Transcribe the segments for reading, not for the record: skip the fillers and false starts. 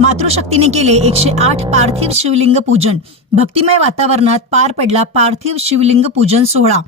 मातृशक्तीने केले 108 पार्थिव शिवलिंग पूजन। भक्तिमय वातावरणात पार पडला पार्थिव शिवलिंग पूजन सोहळा।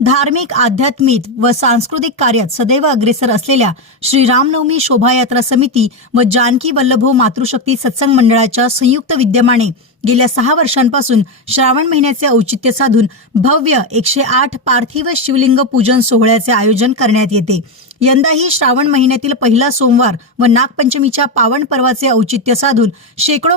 धार्मिक, आध्यात्मिक व सांस्कृतिक कार्यात सदैव अग्रेसर असलेल्या श्री रामनवमी शोभायात्रा समिती व जानकी वल्लभो मातृशक्ती सत्संग मंडळाच्या संयुक्त विद्यमाने गेल्या 6 वर्षांपासून श्रावण महिन्याचे औचित्य साधून भव्य 108 पार्थिव शिवलिंग पूजन सोहळ्याचे आयोजन करण्यात येते। यंदाही श्रावण महिन्यातील पहिला सोमवार व नागपंचमीच्या पावन पर्वाचे औचित्य साधून शेकडो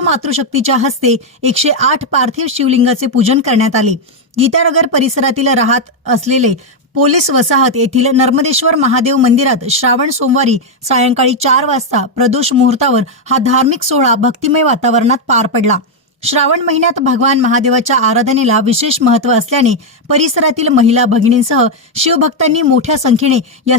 मातृशक्तीच्या हस्ते 108 पार्थिव शिवलिंगाचे पूजन करण्यात आले। गीतानगर परिसरातील राहत असलेले पोलीस वसाहत येथील नर्मदेश्वर महादेव मंदिरात श्रावण सोमवारी सायंकाळी 4 वाजता प्रदोष मुहूर्तावर हा धार्मिक सोहळा भक्तिमय वातावरणात पार पडला। श्रावण महिन्यात भगवान महादेवाच्या आराधनेला विशेष महत्त्व असल्याने परिसरातील महिला भगिनींसह शिवभक्तांनी मोठ्या संख्येने या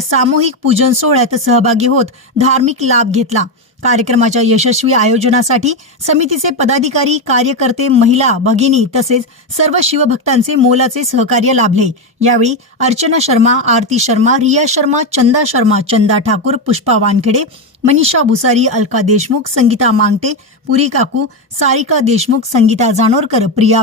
सामूहिक पूजन सोहळ्यात सहभागी होत धार्मिक लाभ घेतला। कार्यक्रमाच्या यशस्वी आयोजनासाठी समितीचे पदाधिकारी, कार्यकर्ते, महिला भगिनी तसेच सर्व शिवभक्तांचे मोलाचे सहकार्य लाभले। यावेळी अर्चना शर्मा, आरती शर्मा, रिया शर्मा, चंदा शर्मा, चंदा ठाकूर, पुष्पा वानखेडे, मनीषा भुसारी, अलका देशमुख, संगीता मांगटे, पुरी काकू, सारिका देशमुख, संगीता जानोरकर, प्रिया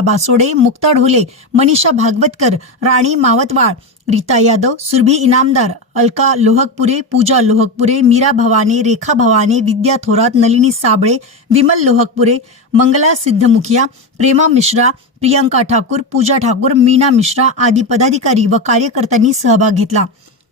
बासोडे, मुक्ता ढोले, मनीषा भागवतकर, राणी मावतवाळ, रीता यादव, सुरभी इनामदार, अलका लोहकपुरे, पूजा लोहकपुरे, मीरा भवाने, रेखा भवाने, विद्या थोरात, नलिनी साबळे, विमल लोहकपुरे, मंगला सिद्धमुखिया, प्रेमा मिश्रा, प्रियंका ठाकूर, पूजा ठाकूर, मीना मिश्रा आदी पदाधिकारी व कार्यकर्त्यांनी सहभाग घेतला।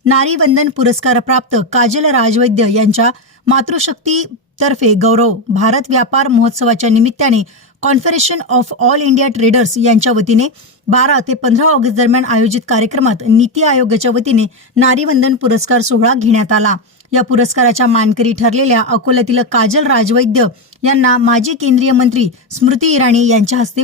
नारी वंदन पुरस्कार प्राप्त काजल राजवैद्य यांच्या मातृशक्ती तर्फे गौरव भारत व्यापार महोत्सवाच्या निमित्ताने confederation of all India traders यांच्या वतीने 12 ते 15 ऑगस्ट दरम्यान आयोजित कार्यक्रमात नीती आयोगाच्या वतीने नारी वंदन पुरस्कार सोहळा घेण्यात आला। या पुरस्काराच्या मानकरी ठरलेल्या अकोल्यातील काजल राजवैद्य यांना माजी केंद्रीय मंत्री स्मृती इराणी यांच्या हस्ते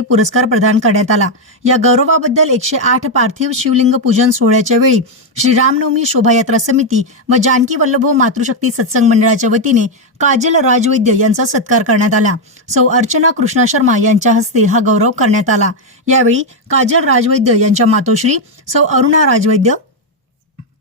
पुरस्कार प्रदान करण्यात आला। या गौरवाबद्दल 108 पार्थिव शिवलिंग पूजन सोहळ्याच्या वेळी श्री रामनवमी शोभायात्रा समिती व जानकी वल्लभो मातृशक्ती सत्संग मंडळाच्या वतीने काजल राजवैद्य यांचा सत्कार करण्यात आला। सौ अर्चना कृष्णा शर्मा यांच्या हस्ते हा गौरव करण्यात आला। यावेळी काजल राजवैद्य यांच्या मातोश्री सौ अरुणा राजवैद्य,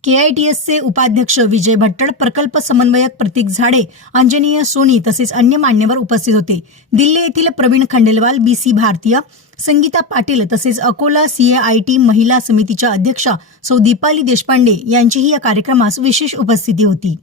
KITSचे उपाध्यक्ष विजय भट्टड, प्रकल्प समन्वयक प्रतीक झाडे, अंजनीय सोनी तसेच अन्य मान्यवर उपस्थित होते। दिल्ली येथील प्रवीण खंडेलवाल, BC भारतीय, संगीता पाटील तसेच अकोला CAIT महिला समितीच्या अध्यक्षा सौ दीपाली देशपांडे यांचीही या कार्यक्रमास विशेष उपस्थिती होती।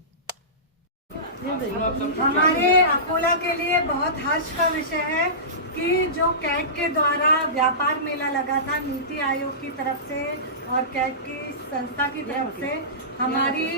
हमारे अकोला के लिए बहुत हर्ष का विषय है कि जो कैट के द्वारा व्यापार मेला लगा था नीति आयोग की तरफ से और कैट की संस्था की तरफ से हमारी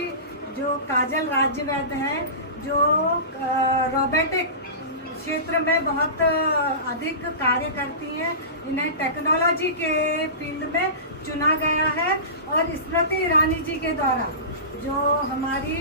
जो काजल राज्यवैद्य हैं जो रोबोटिक क्षेत्र में बहुत अधिक कार्य करती हैं, इन्हें टेक्नोलॉजी के फील्ड में चुना गया है और स्मृति ईरानी जी के द्वारा जो हमारी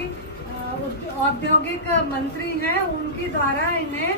औद्योगिक मंत्री हैं उनके द्वारा इन्हें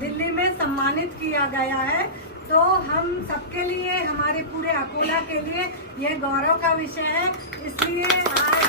दिल्ली में सम्मानित किया गया है। तो हम सबके लिए, हमारे पूरे अकोला के लिए यह गौरव का विषय है। इसलिए आज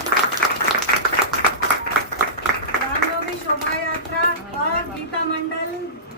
रामनवमी शोभा यात्रा और गीता मंडल,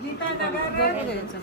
गीता नगर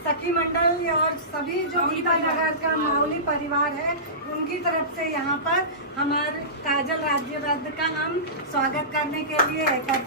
सखी मंडल और सभी जो गीता नगर का माउली परिवार है उनकी तरफ से यहाँ पर हमारे काजल राज्यवैद्य का हम स्वागत करने के लिए एकत्र